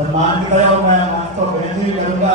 सम्मान किया और मैं मंच तो बेनती करूँगा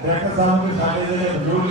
डायरेक्टर साहब के साढ़े जिले बजुर्ग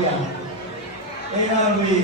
इन्हों भी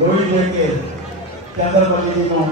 लोई दे के चंद्रपली जी को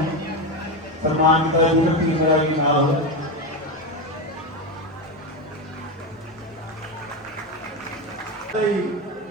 सम्मान किया यूनिटी मेरा भी ना हो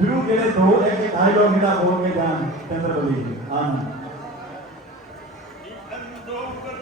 गुरु के दो एक डायलॉग मेरा बोल के जान चंद्रपली जी आनंद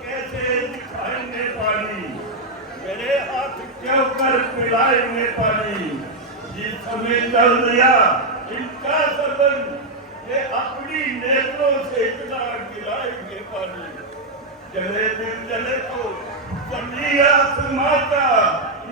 कैसे दिखाएंगे पानी मेरे हाथ क्यों कर पिलाएंगे पानी ये समय चल दिया इनका संबंध ये अपनी नेत्रों से इतना गिराएंगे पानी जले दिन जले तो जमी आसमां का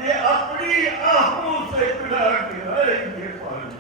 ये अपनी आंखों से इतना गिराएंगे पानी।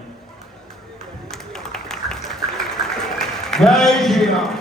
जय श्री राम।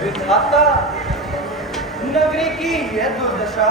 विधाता नगरी की यह दुर्दशा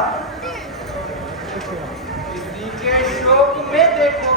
किसी के शोक में देखो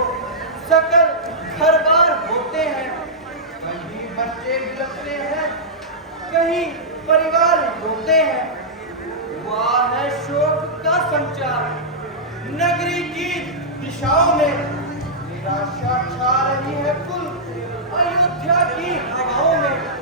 सकल हर बार होते हैं कहीं बच्चे गिरते हैं कहीं परिवार रोते हैं वह है शोक का संचार नगरी की दिशाओं में निराशा छा रही है कुल अयोध्या की हवाओं में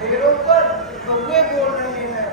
पेड़ों पर कौवे बोल रहे हैं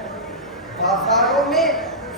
बाजारों में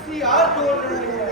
सियार डोल रहे हैं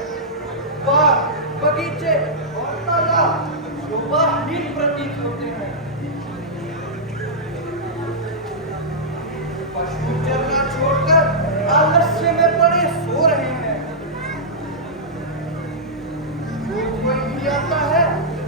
बाग बगीचे और तालाब शोभाहीन प्रतीत होते हैं पशु चरना छोड़कर आलस्य में पड़े सो रहे हैं जो कोई भी आता है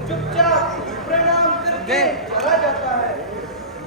चुपचाप प्रणाम करके चला जाता है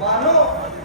मानो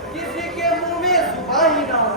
किसी के मुंह में जुबान ही ना हो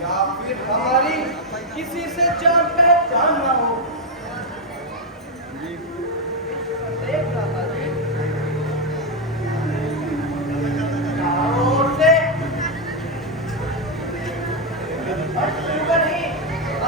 या फिर हमारी किसी से जान पहचान ना हो देख रहा जी चारों ओर से अशुभनी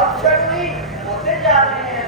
अपशकुनी होते जा रहे हैं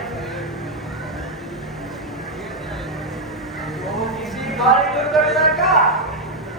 वो किसी भारी दुर्घटना का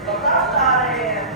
बता जा रहे हैं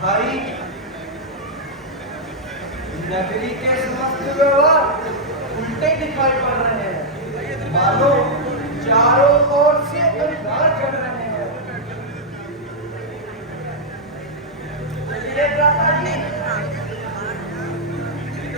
भाई नगरी के समस्त व्यवहार उल्टे दिखाई पड़ रहे हैं मानो चारों ओर से अंधकार चढ़ रहे हैं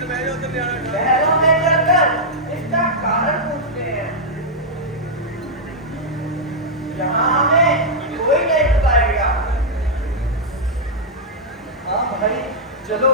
महलों में जाकर इसका कारण पूछते हैं यहाँ हमें कोई नहीं बताएगा हाँ भाई चलो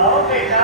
आओ बेटा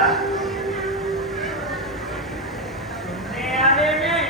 सुनने आने में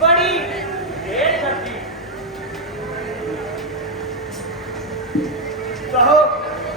बड़ी देर करती कहो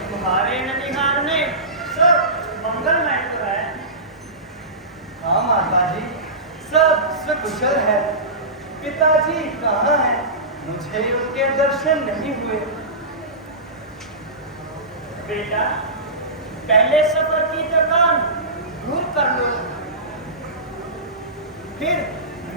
तुम्हारे ननिहाल में सब मंगलमय तो है हाँ माता जी सब सकुशल है पिताजी कहाँ हैं मुझे उनके दर्शन नहीं हुए बेटा पहले सफर की थकान दूर कर लो फिर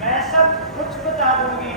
मैं सब कुछ बता दूंगी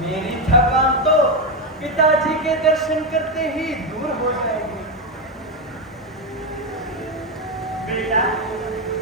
मेरी थकान तो पिताजी के दर्शन करते ही दूर हो जाएगी बेटा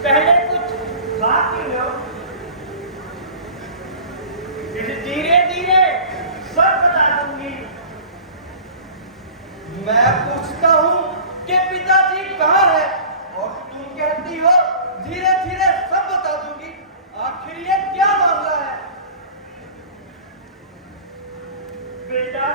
पहले कुछ खा पी लो फिर धीरे धीरे सब बता दूंगी मैं पूछता हूँ कि पिताजी कहाँ है और तुम कहती हो धीरे धीरे सब बता दूंगी आखिर ये क्या मामला है बेटा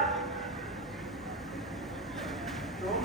तुम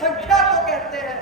संख्या को कहते हैं।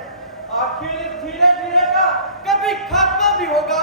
आखिर धीरे धीरे का कभी खात्मा भी होगा।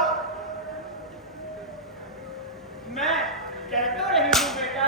मैं कह तो रही हूँ बेटा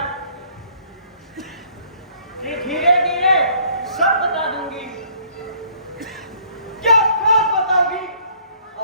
कि धीरे धीरे सब बता दूंगी। क्या खास बताओगी?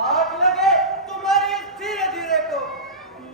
आग लगे तुम्हारी इस धीरे धीरे को।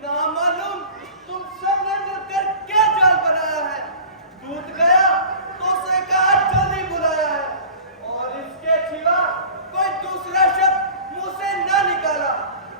ना मालूम तुम सबने मिलकर क्या जाल बनाया है। दूध गया तो उसे कहा जल्दी बुलाया है, और इसके सिवा कोई दूसरा शब्द मुंह से ना निकाला।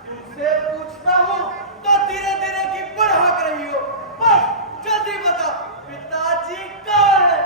तुमसे पूछता हूँ तो धीरे धीरे की बढ़ाक रही हो। बस जल्दी बता, पिताजी कहाँ है?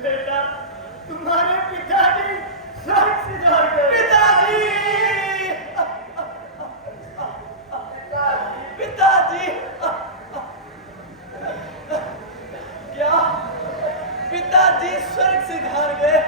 बेटा तुम्हारे पिताजी स्वर्ग सिधार गए। पिताजी! पिताजी! क्या पिताजी स्वर्ग सिधार गए?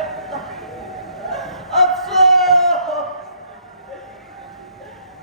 अफसोस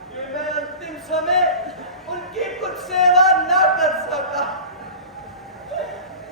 कि मैं अंतिम समय उनकी कुछ सेवा ना कर सका।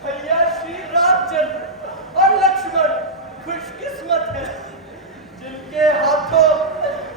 भैया श्री रामचंद्र और लक्ष्मण खुशकिस्मत है जिनके हाथों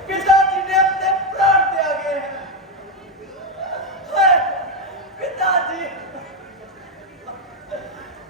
पिताजी ने अपने प्राण त्यागे हैं। पिताजी,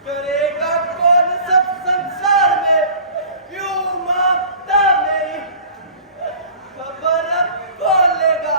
करेगा कौन सब संसार में यूं मांगता मेरी खबर। अब कौन लेगा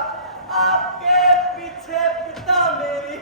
आपके पीछे पिता मेरी?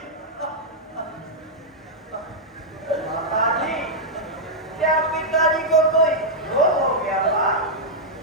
माताजी, क्या पिताजी को कोई रोग हो गया था?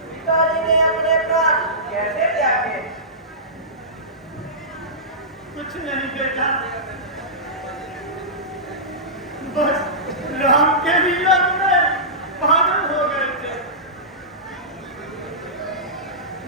पिताजी ने अपने प्राण कैसे त्यागे? कुछ नहीं बेटा, बस राम के वियोग में पागल हो गए थे।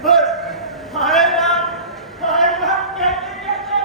बस हाय राम कहते कहते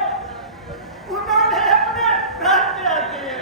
उन्होंने अपने प्राण त्याग दिए।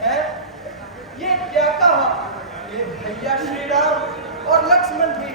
है ये क्या कहा? ये भैया श्री राम और लक्ष्मण भी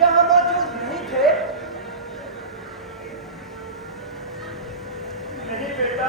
यहाँ मौजूद नहीं थे? नहीं बेटा,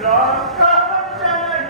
राम का बच्चा नहीं,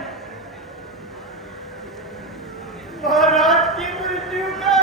महाराज की मृत्यु का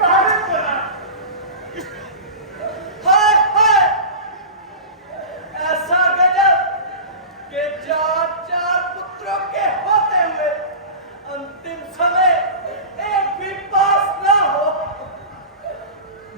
कारण बना। हाय हाय! ऐसा गजब कि चार चार पुत्रों के होते हुए अंतिम समय एक भी पास ना हो।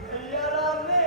भैया राम ने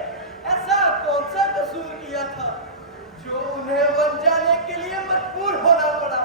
ऐसा कौन सा कसूर किया था जो उन्हें वन जाने के लिए मजबूर होना पड़ा?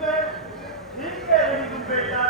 मैं ठीक कह रही हूँ बेटा।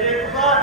एक बार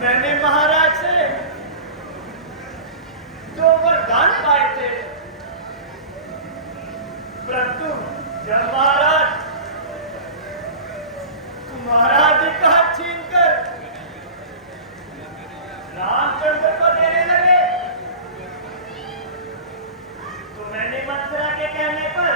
मैंने महाराज से 2 वरदान पाए थे, परंतु जब महाराज तुम्हारा अधिकार छीनकर रामचंद्र को देने लगे, तो मैंने मथुरा के कहने पर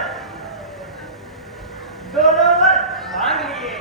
दोनों वर मांग लिए।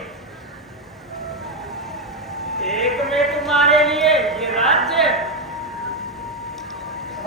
एक में तुम्हारे लिए ये राज्य,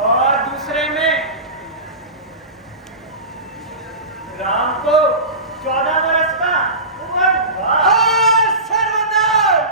और दूसरे में राम को 14 वर्ष का वनवास। हाय सर्वनाश!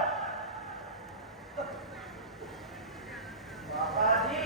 बाबा जी,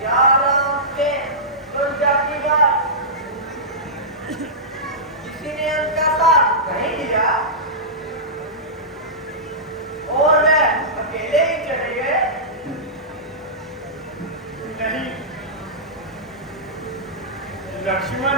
क्या राम के प्रजा की बात किसी ने उनका साथ नहीं दिया और मैं अकेले ही चले गए? नहीं, लक्ष्मण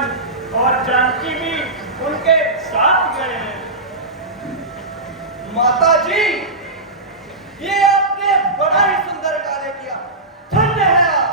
और जानकी भी उनके साथ गए हैं। माता जी, ये आपने बड़ा ही सुंदर कार्य किया। धन्य है आप।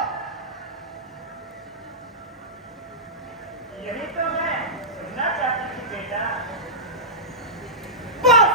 यही तो मैं सुनना चाहती थी बेटा। बस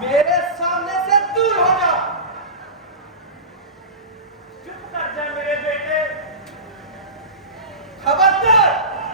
मेरे सामने से दूर हो जाओ। चुप कर जा मेरे बेटे। खबरदार,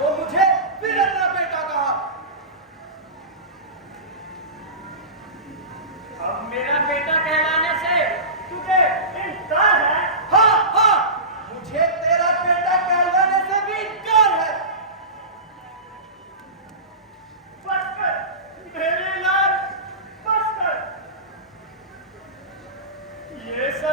वो मुझे फिर अपना बेटा कहा। अब मेरा बेटा कह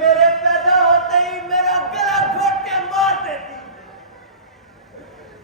मेरे पैदा होते ही मेरा गला घोट के मार देती,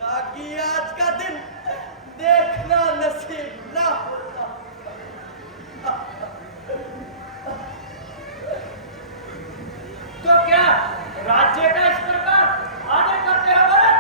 ताकि आज का दिन देखना नसीब ना होता। तो क्या राज्य का इस प्रकार आदर करते हो भरत?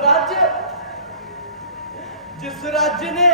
राज्य, जिस राज्य ने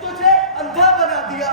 तुझे अंधा बना दिया,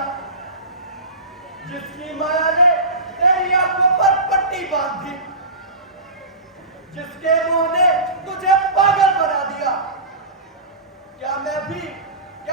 जिसकी माया ने तेरी आंखों पर पट्टी बांध दी, जिसके मुंह ने तुझे पागल बना दिया, क्या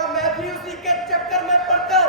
मैं भी उसी के चक्कर में पड़कर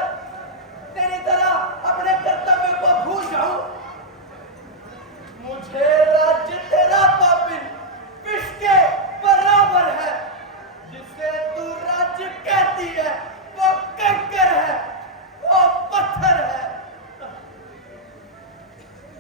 तेरी तरह अपने कर्तव्य को भूल जाऊं? मुझे राज्य तेरा पापिन विष के बराबर है। जिसे तू राज्य कहती है वो कंकर है, वो पत्थर है।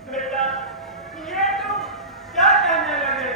बेटा, ये तुम क्या कहने लगे?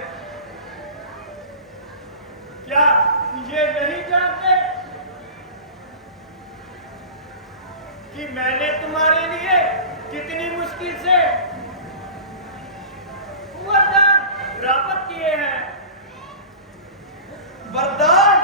क्या ये नहीं जानते कि मैंने तुम्हारे लिए कितनी मुश्किल से वरदान प्राप्त किए हैं? वरदान?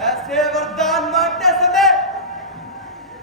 ऐसे वरदान मांगते समय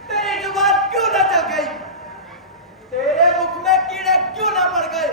तेरी जुबान क्यों न जल गई? तेरे मुख में कीड़े क्यों न पड़ गए?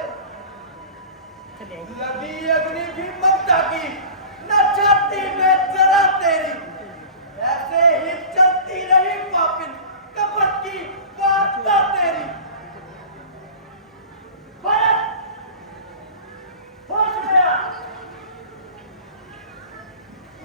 लगी अग्नि भी ममता की न छाती में जरा तेरी, ऐसे ही चलती रही पापिन कपट की वार्ता तेरी। भरत, होश गया।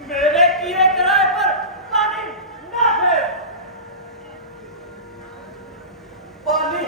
मेरे किए कराए पर पानी ना फेर। पानी?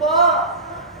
माँ,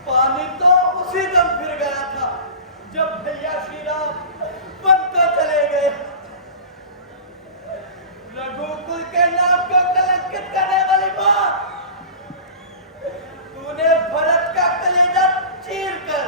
पानी तो उसी दम फिर गया था जब भैया श्री राम वन को चले गए। रघुकुल के नाम को कलंकित करने वाली माँ, तूने भरत का कलेजा चीर कर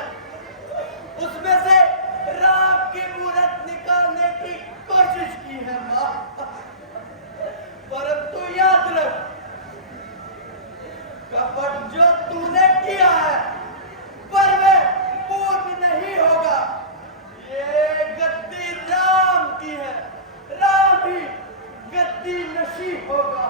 उसमें से राम की मूरत निकालने की कोशिश की है माँ। परंतु याद रख, कपट जो तूने किया है पर वे पूर्ण नहीं होगा। ये गद्दी राम की है, राम ही गद्दी नशी होगा।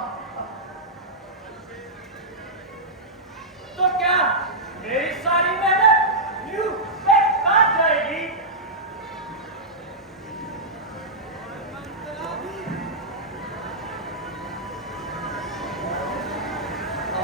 तो क्या मेरी सारी मेहनत यूं बेकार जाएगी?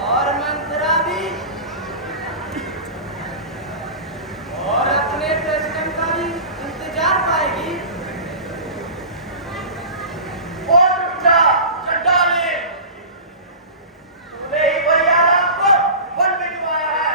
और मंत्रा भी, और अपने प्रश्न का भी इंतजार पाएगी। और उठ जा, चट्टाने, तूने ही भैया राम को वन में डुबाया है।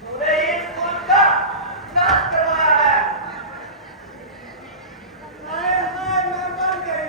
तूने ही इस कुल का नाश करवाया है। हाय हाय, मैं मर गई।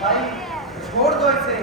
भाई, छोड़ दो इसे।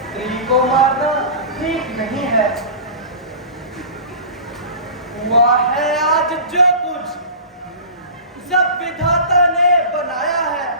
स्त्री को मारना ठीक नहीं है। हुआ है आज जो कुछ जब विधाता ने बनाया है,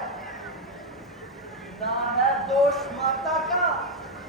ना है दोष माता का,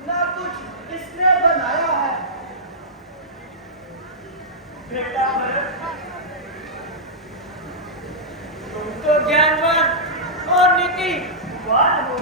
ना कुछ इसने बनाया है। बेटा भरत, तुम तो ज्ञानवान और नीतिवान हो।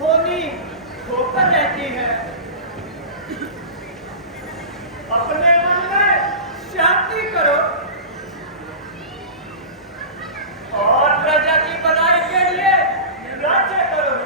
होनी होकर रहती है। अपने मन में शांति करो और प्रजा की भलाई के लिए राज्य करो।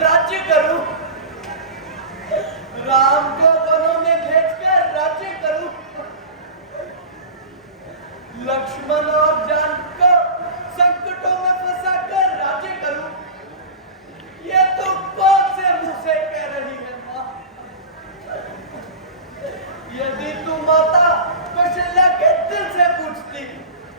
राज्य करूं? राम को वनों में भेजकर राज्य करूं? लक्ष्मण और जान को संकटों में फंसाकर राज्य करूं? ये तो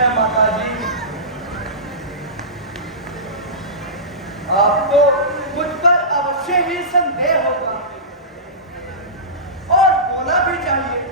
है माता जी। आपको मुझ पर अवश्य ही संदेह होगा और होना भी चाहिए,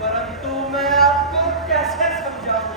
परंतु मैं आपको कैसे समझाऊं,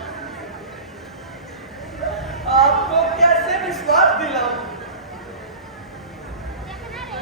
आपको कैसे विश्वास दिलाऊं।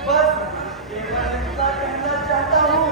बस केवल इतना कहना चाहता हूं,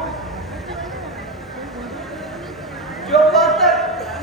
जो बातक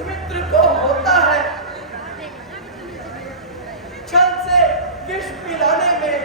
मित्र को होता है छल से विष पिलाने में,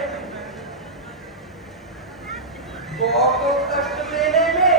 गौ को कष्ट देने में,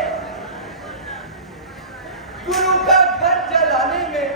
गुरु का घर जलाने में,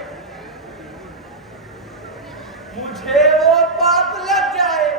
मुझे वो पाप लग जाए,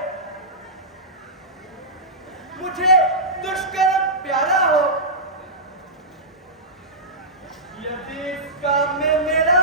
मुझे दुष्कर्म प्यारा हो, यदि इस काम में मेरा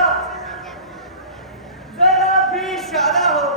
जरा भी इशारा हो,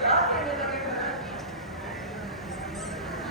क्या कहने लगे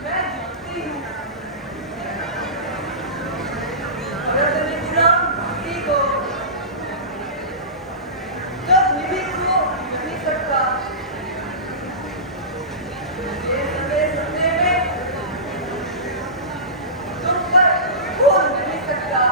मैं जीतती हूँ। अगर तेरे गुलाम भक्ति को जब निधि को नहीं सकता, ये सत्य में तुम पर बोल नहीं सकता।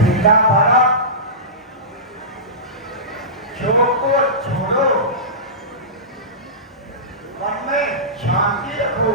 बेटा भरत, शोक को छोड़ो, मन में शांति रखो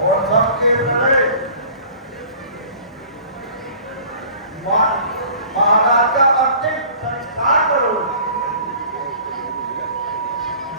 और सबके बड़े महाराज का अंतिम संस्कार करो।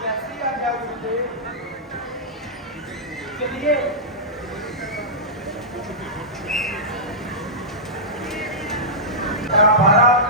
जैसी आज्ञा गुरुदेव। चलिए भारत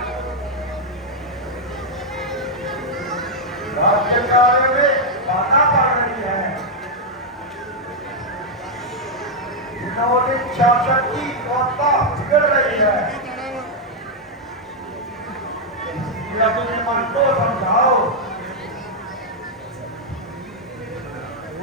राज्य कार्य में बाधा पड़ रही है। विनोदी शासक की व्यवस्था बिगड़ रही है। इसलिए अपने मन को समझाओ,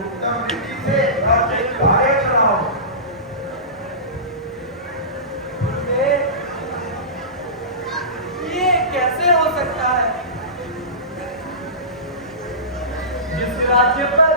उत्तम रीति से राज्य कार्य चलाओ। ये कैसे हो सकता है? जिस राज्य पर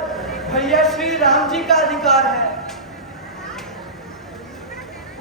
भैया श्री राम जी का अधिकार है,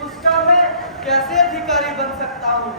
उसका मैं कैसे अधिकारी बन सकता हूँ?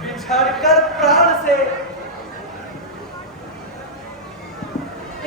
बिछड़कर प्राण से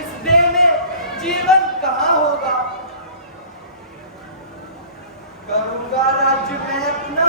इस देह में जीवन कहाँ होगा? करूंगा राज्य में अपना,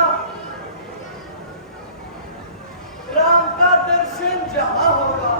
राम का दर्शन जहां होगा।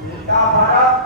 बेटा भरत,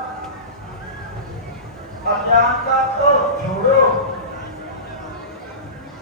अज्ञानता तो छोड़ो,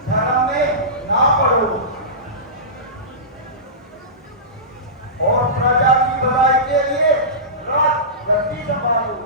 धर्म में ना पड़ो और प्रजा की भलाई के लिए रात गति संभालो।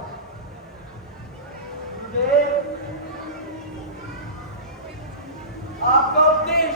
आपका उपदेश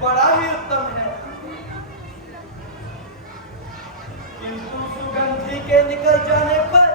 बड़ा ही उत्तम है, किंतु सुगंधी के निकल जाने पर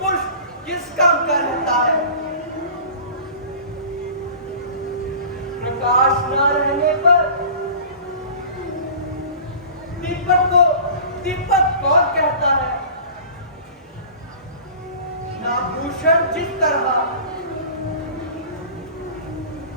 पुष्प किस काम का रहता है? प्रकाश न रहने पर दीपक को दीपक कौन कहता है? नाभूषण जिस तरह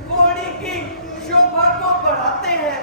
घोड़ी की शोभा को बढ़ाते हैं,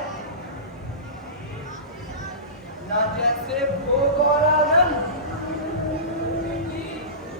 ना जैसे भोग और आनंद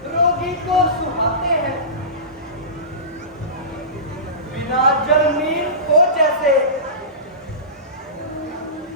रोगी को सुहाते हैं, बिना जल नीर को जैसे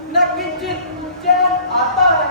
न किंचित चैन आता है,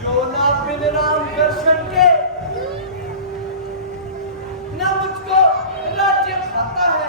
जो ना बिन राम दर्शन के न मुझको राज्य खाता है।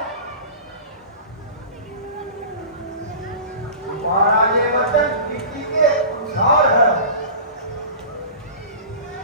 हमारा ये वचन नीति के अनुसार है,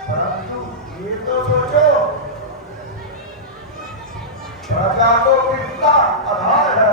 परंतु ये तो सोचो प्रजा को कितना आधार है।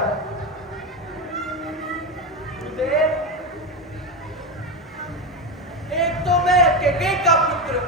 गुरुदेव, एक तो मैं कैकेयी का पुत्र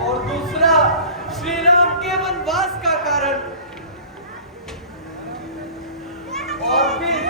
और दूसरा श्री राम के वनवास का कारण और फिर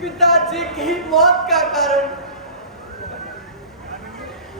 पिताजी की मौत का कारण।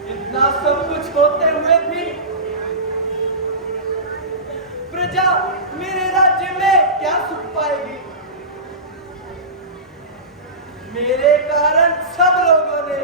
इतना सब कुछ होते हुए भी प्रजा मेरे राज्य में क्या सुख पाएगी? मेरे कारण सब लोगों ने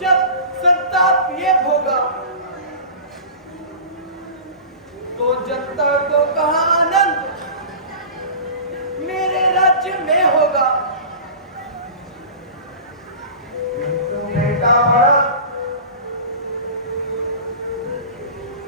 जब संताप ये भोगा तो जनता को कहां आनंद मेरे राज्य में होगा। किंतु बेटा भरत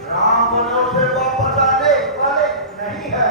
राम वनों से वापस आने वाले नहीं है।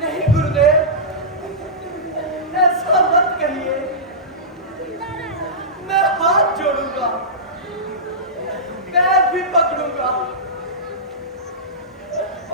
नहीं गुरुदेव, ऐसा मत कहिए। मैं हाथ जोड़ूंगा, पैर भी पकड़ूंगा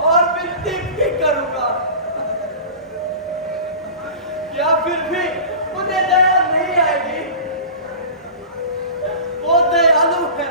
और विनती भी करूंगा। या फिर भी उन्हें दया नहीं आएगी? वो दयालु है,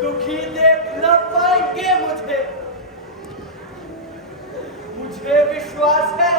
दुखी देख न पाएंगे मुझे। मुझे विश्वास है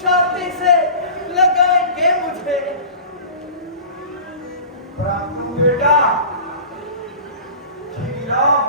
छाती से लगाएंगे मुझे। परंतु बेटा श्री राम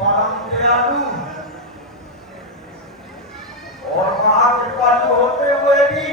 परम दयालु और महाकृपालु होते हुए भी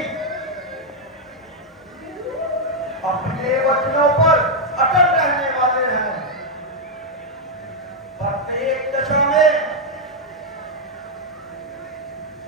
अपने वचनों पर अटल रहने वाले हैं। प्रत्येक दशा में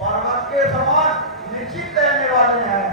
पर्वत के समान निश्चित रहने वाले हैं।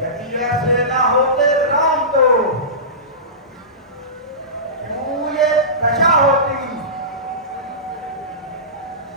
यदि ऐसे ना होते राम तो क्यों ये दशा होती?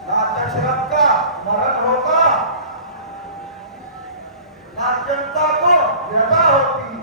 ना दशरथ का मरण होता, ना जनता को व्यथा होती।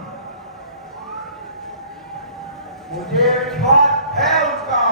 मुझे विश्वास है उसका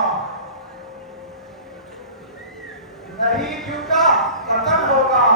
नहीं झूठा कथन होगा।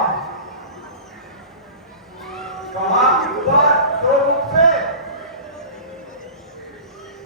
कहा तो मुझसे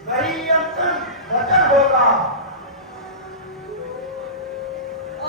वही अंतिम वचन होगा।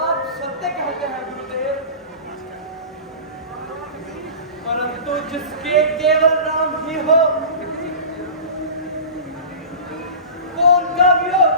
आप सत्य कहते हैं गुरुदेव, परंतु जिसके केवल राम ही हो वो उनका वियोग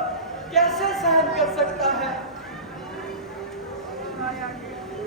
कैसे सहन कर सकता है?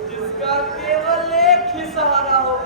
जिसका केवल एक ही सहारा हो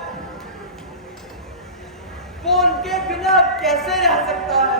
वो उनके बिना कैसे रह सकता है?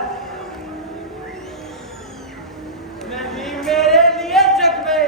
नहीं, मेरे लिए जग में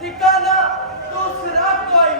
ठिकाना दूसरा कोई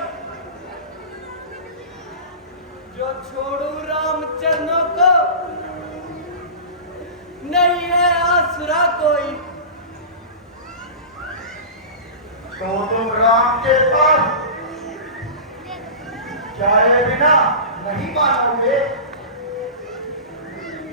जो छोड़ू राम चरणों को, नहीं है आसरा कोई। तो तुम राम के पास जाए बिना नहीं मानोगे?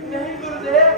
नहीं गुरुदेव,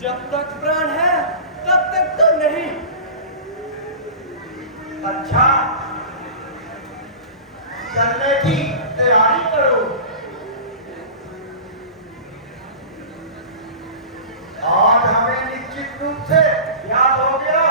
जब तक प्राण है तब तक तो नहीं। अच्छा, चलने की तैयारी करो। आज हमें निश्चित रूप से याद हो गया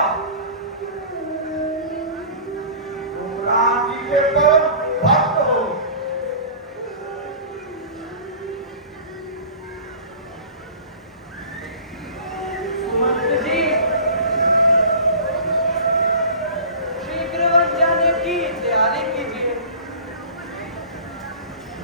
तुम राम जी के परम भक्त हो। सुमंत जी, शीघ्र वन जाने की तैयारी कीजिए।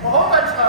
बहुत अच्छा,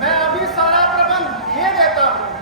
मैं अभी सारा प्रबंध किए देता हूँ।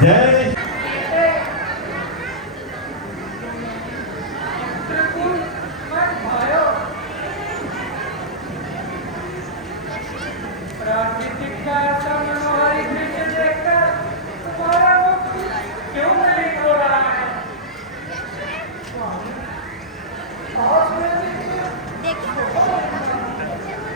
जय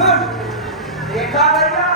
देखा भैया,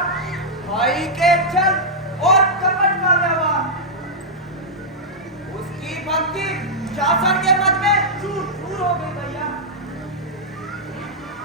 भाई के छल और कपट का व्यवहार, उसकी भक्ति शासन के मत में चूर हो गई भैया।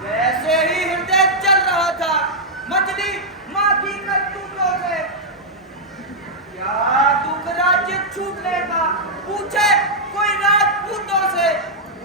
जैसे ही हृदय चल रहा था मछली माँ की करतूतों से, क्या दुख राज्य छूटने का पूछे कोई राजपूतों से,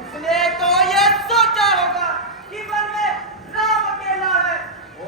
उसने तो ये सोचा होगा कि मन में राम अकेला है,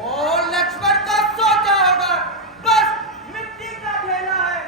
और लक्ष्मण को सोचा होगा बस मिट्टी का ढेला है।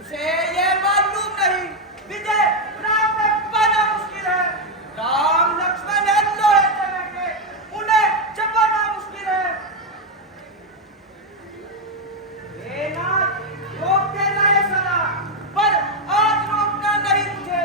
उसे ये मालूम नहीं विजय राम में पाना मुश्किल है, राम लक्ष्मण है लोहे चने के, उन्हें चबाना मुश्किल है। ये नाच रोकते रहे सदा, पर आज रोकना नहीं मुझे।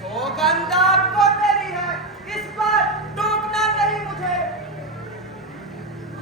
सौगंध आपको मेरी है, इस पर टोकना नहीं मुझे।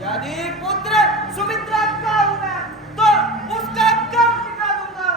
यदि पुत्र सुमित्रा का हूं मैं, तो उसका कब मिटा दूंगा।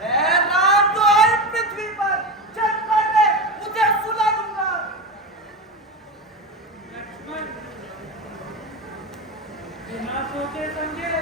मैं राम तो हर पृथ्वी पर चल पड़े उसे सुला दूंगा। लक्ष्मण, बिना सोचे समझे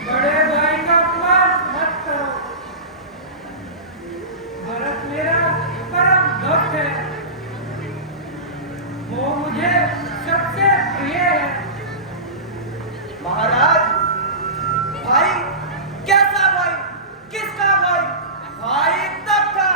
बड़े भाई का अपमान मत करो। भरत मेरा परम भक्त है, वो मुझे सबसे प्रिय है। महाराज, भाई कैसा भाई, किसका भाई? भाई तब था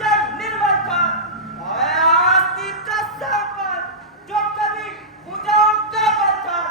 जब निर्बल था, आस्तीन का सांपर जो कभी भुजाओं का बल था।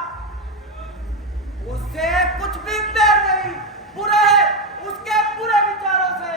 उससे कुछ भी प्यार नहीं, बुरा है उसके बुरे विचारों से।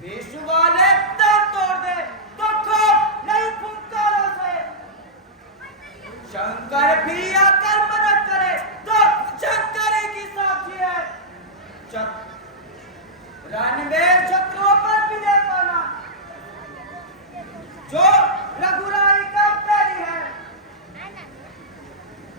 विश्व वाले दम तोड़ दे तो खौफ नहीं फुंकारों से। शंकर भी आकर मदद करे तो शंकर ही की साक्षी है। रण में शत्रुओं पर विजय पाना जो रघुराई का पैरी है।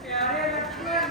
प्यारे लक्ष्मण,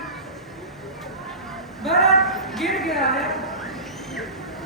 भरत गिर गया है,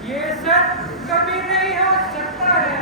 ये सच कभी नहीं हो सकता है।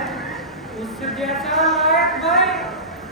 उस जैसा लायक भाई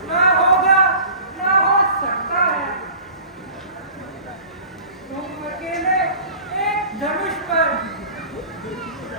ना होगा, ना हो सकता है। तुम अकेले एक धनुष पर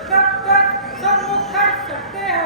कब तक सम्मुख खड़ सकते हो?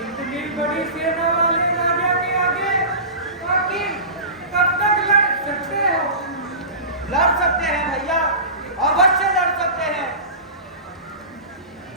इतनी बड़ी सेना वाले राजा के आगे बाकी कब तक लड़ सकते हो? लड़ सकते हैं भैया, अवश्य लड़ सकते हैं।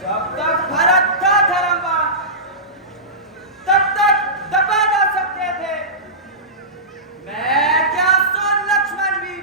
जब तक भरत था धर्मवान, तब तक दबा ना सकते थे। मैं क्या सो लक्ष्मण भी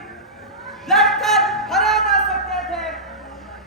लड़कर हरा ना सकते थे।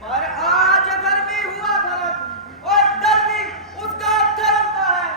पर आज धर्मी हुआ भरत, और धर्मी उसका धर्म का है,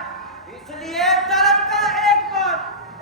इसलिए धर्म का एक बार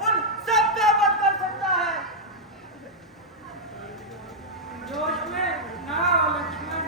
उन सब का वध कर सकता है। जोश में ना आओ लक्ष्मण,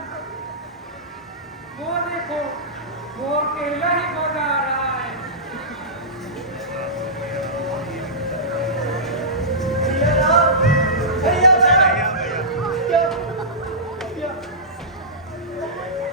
वो देखो, वो अकेला ही भगा रहा है। भैया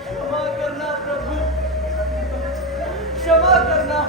क्षमा करना प्रभु, क्षमा करना।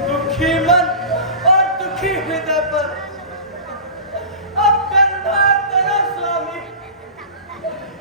दुखी मन और दुखी हृदय पर अब करुणा करो स्वामी।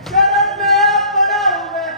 शरण में आप बना हूं मैं,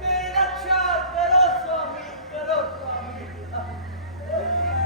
मेरी रक्षा करो स्वामी, करो स्वामी।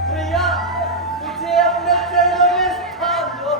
भैया मुझे अपने चरणों में स्थान दो,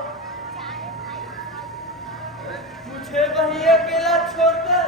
मुझे वहीं अकेला छोड़कर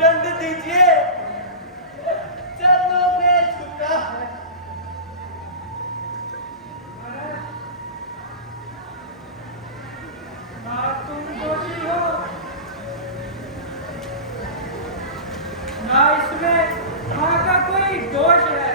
दंड दीजिए, चरणों में झुका है। ना तुम दोषी हो, ना इसमें माँ का कोई दोष है।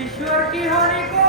ईश्वर की हानि को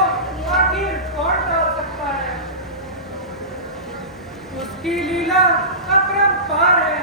आखिर कौन टाल सकता है? उसकी लीला अपरंपार है।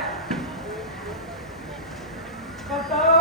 बताओ,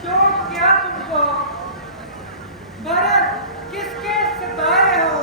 शोक क्या तुमको? भरत किसके सितारे हो?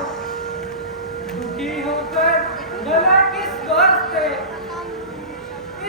दुखी होकर भला किस वास्ते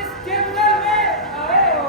इस जंगल में आए हो?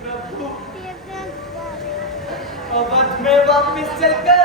प्रभु, अवध में वापिस चलकर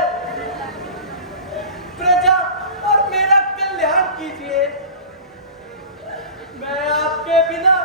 प्रजा और मेरा कल्याण कीजिए। मैं आपके बिना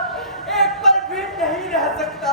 एक पल भी नहीं रह सकता।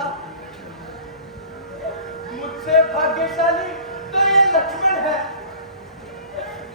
मुझसे भाग्यशाली तो ये लक्ष्मण है,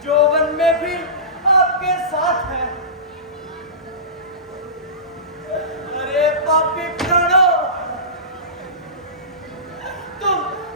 जो वन में भी आपके साथ है। अरे पापी प्राणों,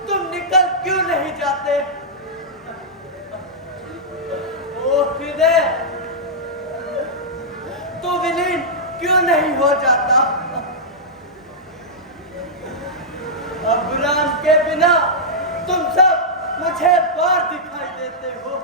तुम निकल क्यों नहीं जाते? ओ हृदय, तू विलीन क्यों नहीं हो जाता? अब राम के बिना तुम सब मुझे बार दिखाई देते हो।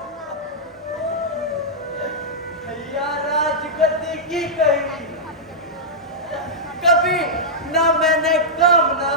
भैया राजगद्दी की कही कभी ना मैंने कामना,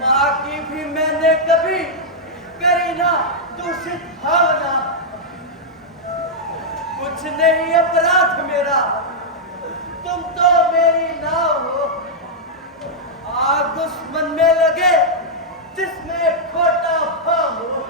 माँ की भी मैंने कभी करी ना दूषित भावना। कुछ नहीं अपराध मेरा, तुम तो मेरी नाव हो। आग उस मन में लगे जिसमें खोटा भाव हो।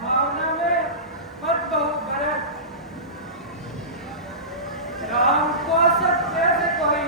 भावना में मत बहो भरत। राम को सत्य से कोई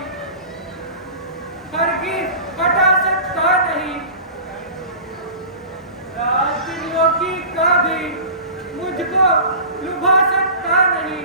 हरगिज हटा सकता नहीं। राजलोकी का भी मुझको लुभा सकता नहीं।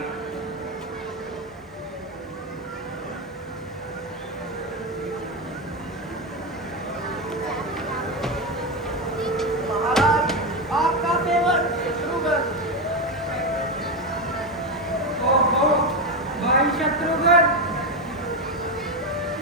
महाराज, आपका सेवक शत्रुघ्न। ओहो भाई शत्रुघ्न,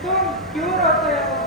तुम क्यों रोते हो?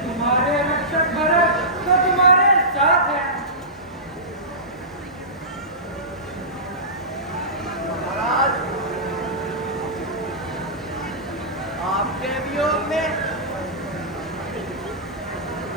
तुम्हारे रक्षक भरत तो तुम्हारे साथ है। महाराज, आपके वियोग में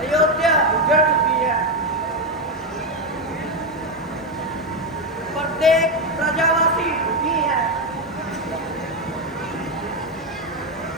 अयोध्या उजड़ चुकी है। प्रत्येक प्रजावासी दुखी है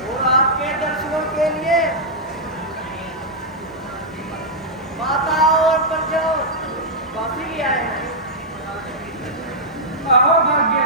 और आपके दर्शनों के लिए माता और प्रजाओं वापसी भी आए हैं। आओ भाग्य,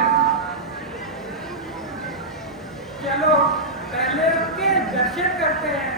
चलो पहले उनके दर्शन करते हैं।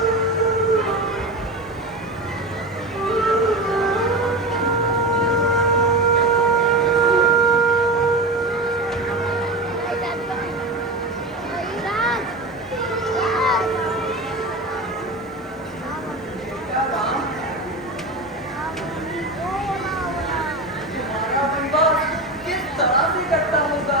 तुम्हारा विवाह किस तरह से करता होगा?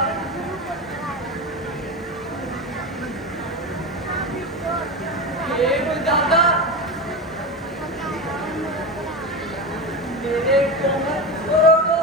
हे विधाता, मेरे कोमल किशोरों को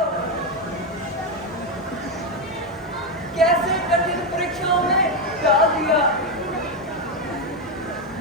कैसे कठिन परीक्षाओं में डाल दिया।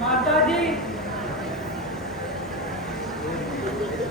माता जी,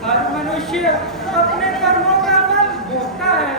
हर मनुष्य अपने कर्मों का फल भोगता है।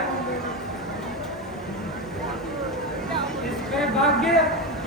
इसमें भाग्य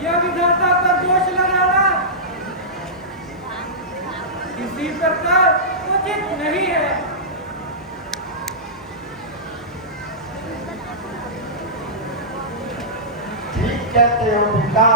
या विधाता पर दोष लगाना किसी प्रकार उचित नहीं है। कहते हो बेटा?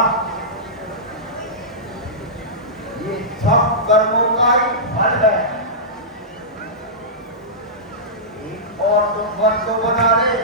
ये सब कर्मों का ही फल है। एक और तुम वन को बना रहे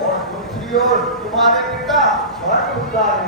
और दूसरी ओर तुम्हारे पिता स्वर्ग उतारे।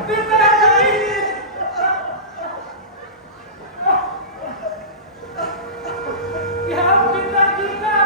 क्या पिताजी का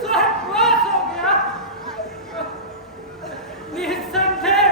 स्वर्गवास हो गया? निस्संदेह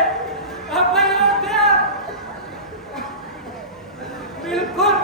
अब अयोध्या बिल्कुल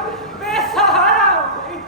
बेसहारा हो गई।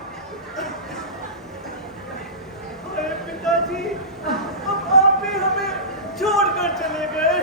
अरे पिताजी, अब आप भी हमें छोड़कर चले गए।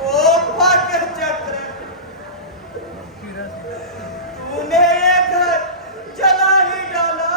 ओ भाग्य चक्र, तूने ये घर जला ही डाला।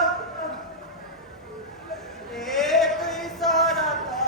एक ही सहारा था,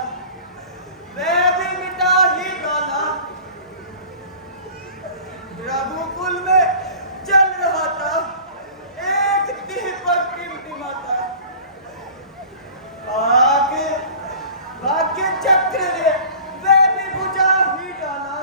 वह भी मिटा ही डाला। रघुकुल में जल रहा था एक दीपक टिमटिमाता। आगे भाग्य चक्र ने वह भी बुझा ही डाला।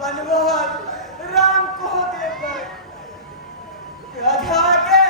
बनवास राम को देकर, राधा के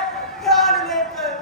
ध्यान लेकर,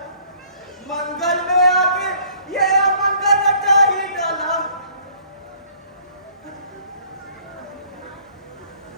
मंगल में आके यह अमंगल रचा ही डाला।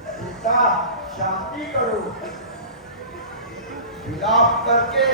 पिता शांति करो, विलाप करके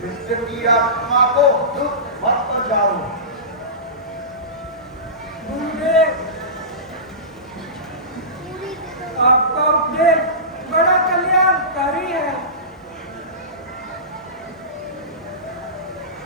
मित्र की आत्मा को दुख मत पहुंचाओ। गुरुदेव, आपका उपदेश बड़ा कल्याणकारी है,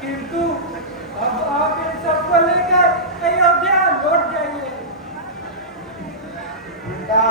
किंतु अब आप इन सबको लेकर अयोध्या लौट जाइए। पिता,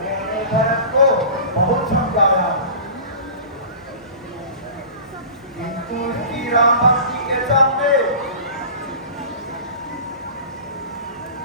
मैंने भरत को बहुत समझाया, किंतु उसकी राम भक्ति के सामने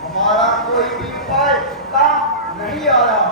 हमारा कोई भी उपाय काम नहीं आ रहा।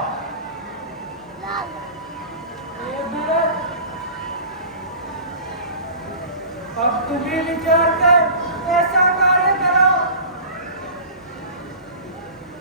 हे भरत, अब तुम्हें विचार कर ऐसा कार्य करो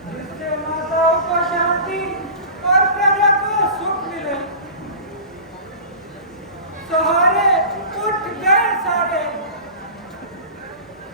जिससे माताओं को शांति और प्रजा को सुख मिले। सहारे उठ गए सारे,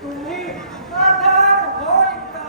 तुम ही आधार हो इनका।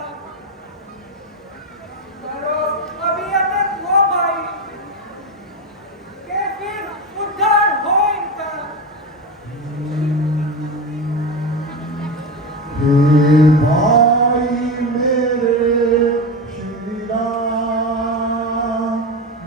करो अभी अटक वो भाई के फिर उद्धार हो इनका। हे भाई मेरे श्री राम,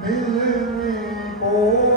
मिलने को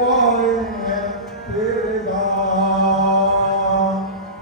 आए हैं तेरे धाम।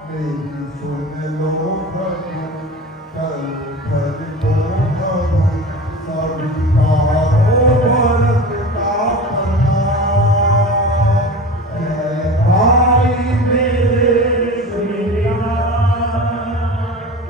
मेरी सुन लो प्रभु, कल फल को प्रभु, सभी कारो भरत का प्रणाम। हे भाई मेरे श्री राम,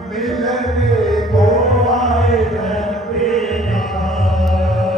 मिलने को आए हैं तेरे धाम।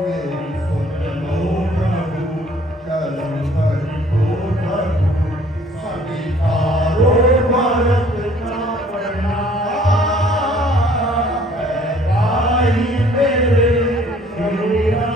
मेरी सुन लो प्रभु, चल हरि को प्रभु, सभी कारो भरत का प्रणाम। हे भाई मेरे श्री राम।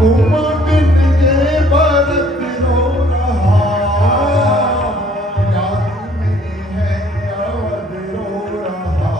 तुम बिन ये भरत रो रहा, याद में है अवध रो रहा।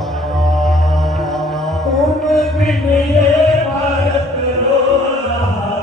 तुम बिन ये भरत रो रहा,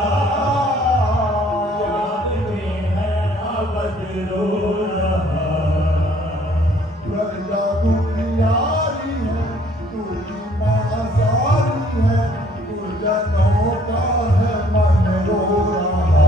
याद में है अवध रो रहा। प्रजा दुखियारी है, तुझी माँ सारी है, गुरजनों का है मन रो रहा।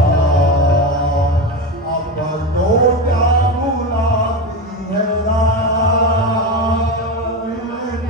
अब तो क्या बुलाती है राम, मिलने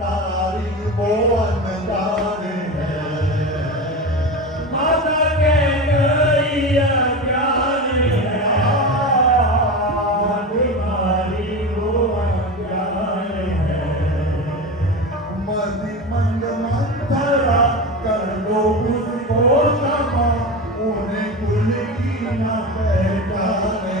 न पहचाने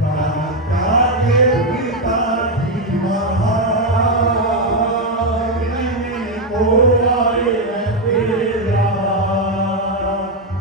काका के पिता जी महान को आए तेरा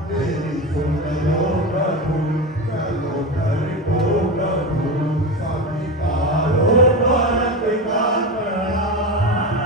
तेरी सुन लो प्रभु चलो घर को प्रभु स्वीकारो भारत का प्रणाम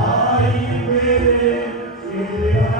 आई मेरे सिया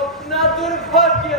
अपना दुर्भाग्य,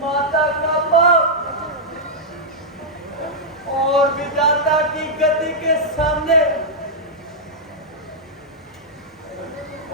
माता का पाप और विधाता की गति के सामने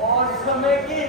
और समय की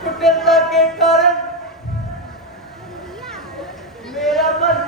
कुटिलता के कारण मेरा मन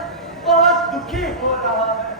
बहुत दुखी हो रहा है।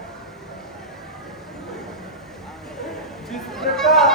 जिस प्रकार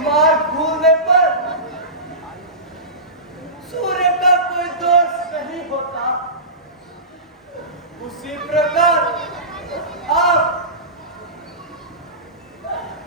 मार्ग भूलने पर सूर्य का कोई दोष नहीं होता, उसी प्रकार आप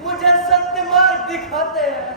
मुझे सत्य मार्ग दिखाते हैं,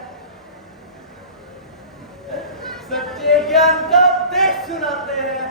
सच्चे ज्ञान का उपदेश सुनाते हैं।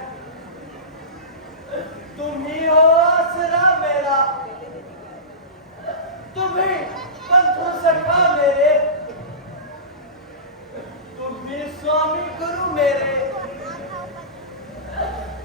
तुम ही हो आसरा मेरा, तुम ही बंधु सखा मेरे, तुम ही स्वामी गुरु मेरे,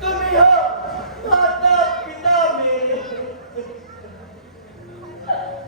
तुम ही हो माता पिता मेरे।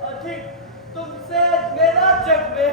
अधिक तुमसे मेरा जग में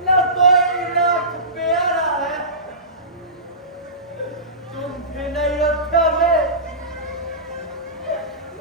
न कोई नाथ प्यारा है। तुम भी नहीं अयोध्या में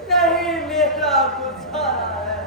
नहीं मेरा गुजारा है,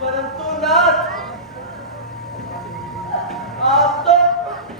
परंतु नाथ आप तो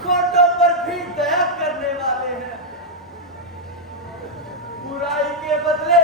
खोटों पर भी दया करने वाले हैं, बुराई के बदले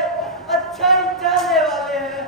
अच्छाई चाहने वाले हैं।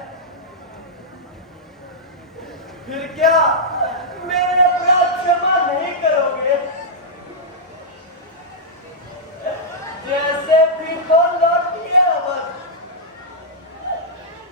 फिर क्या मेरे अपराध क्षमा नहीं करोगे? जैसे भी को लौटिए अवध,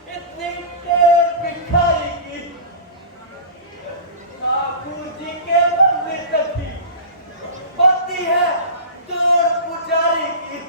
इतनी देर भिखारी की ठाकुर जी के मंदिर तक भी होती है दूर पुजारी की।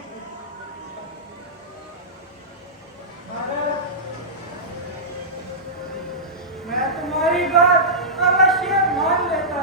मैं तुम्हारी बात अवश्य मान लेता,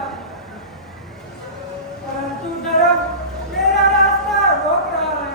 परंतु धर्म मेरा रास्ता रोक रहा है।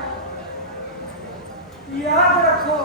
याद रखो,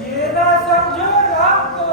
ये ना समझो राम को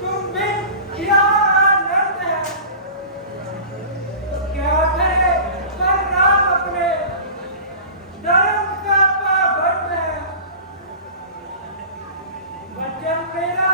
तुम भी यहाँ आनंद है, तो क्या करे पर राम अपने धर्म का पाबंद है। वचन मेरा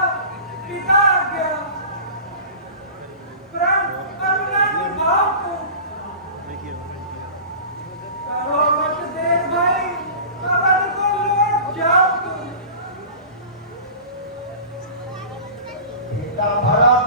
पिता आज्ञा, प्रण करुणा निभाओ तुम। करो मत देर भाई, अवध को लौट जाओ तुम। पिता भरत,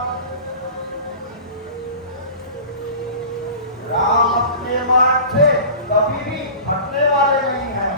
राम अपने मार्ग से कभी भी हटने वाले नहीं हैं,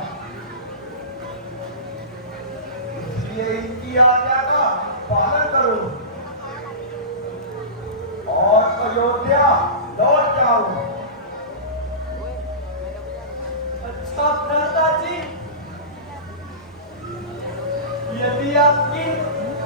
इसलिए इनकी आज्ञा का पालन करो और अयोध्या लौट जाओ। अच्छा भ्राता जी, यदि आपकी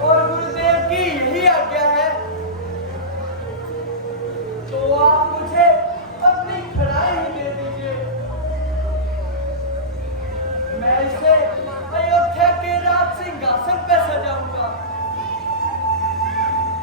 और गुरुदेव की यही आज्ञा है, तो आप मुझे अपनी खड़ाई ही दे दीजिए। मैं इसे अयोध्या के राज सिंहासन पे सजाऊंगा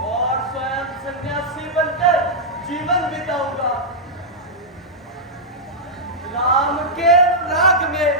और स्वयं सन्यासी बनकर जीवन बिताऊंगा। राम के राग में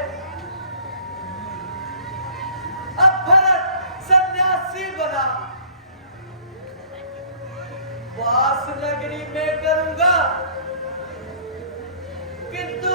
अब भरत सन्यासी बना, वास नगरी में करूंगा, किंतु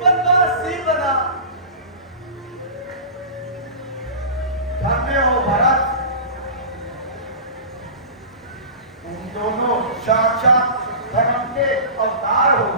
बनवासी बना। धन्य हो भरत, तुम दोनों साक्षात धर्म के अवतार हो।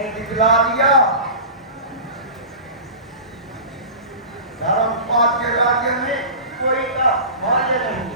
ने दिखला दिया। धर्मपाल के राज्य में कोई का मौल्य नहीं।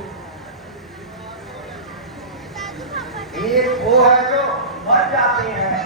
एक वो है जो मर जाते हैं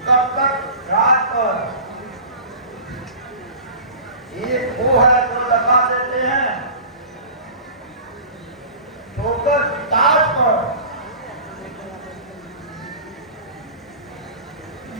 कब तक रात पर, एक वो है जो लगा देते हैं ठोकर ताज पर।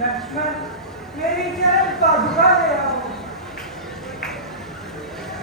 लक्ष्मण मेरी चरण पादुका ले आओ।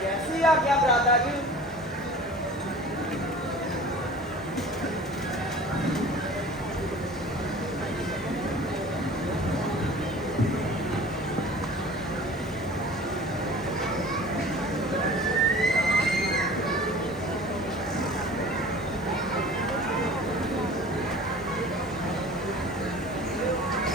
कैसी आज्ञा भ्राता जी?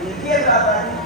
देखिए भ्राता जी,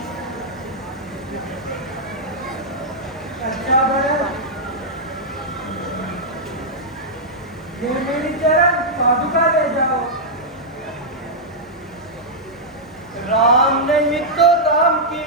अच्छा भरत, ये मेरी चरण पादुका ले जाओ। राम नहीं तो राम की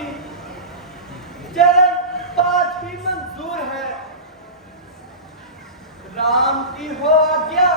चरण पाठ भी मंजूर है। राम की हो आज्ञा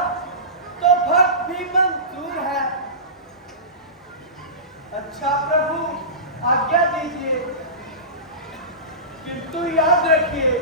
तो भक्त भी मंजूर है। अच्छा प्रभु आज्ञा दीजिए, किंतु याद रखिए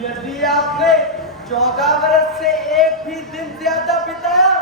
यदि आपने 14 वर्ष से एक भी दिन ज्यादा बिताया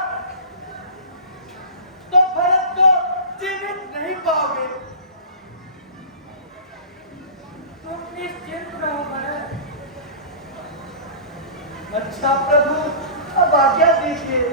तो भरत को जीवित नहीं पाओगे। तुम निश्चिंत रहो भरत। अच्छा प्रभु अब आज्ञा दीजिए।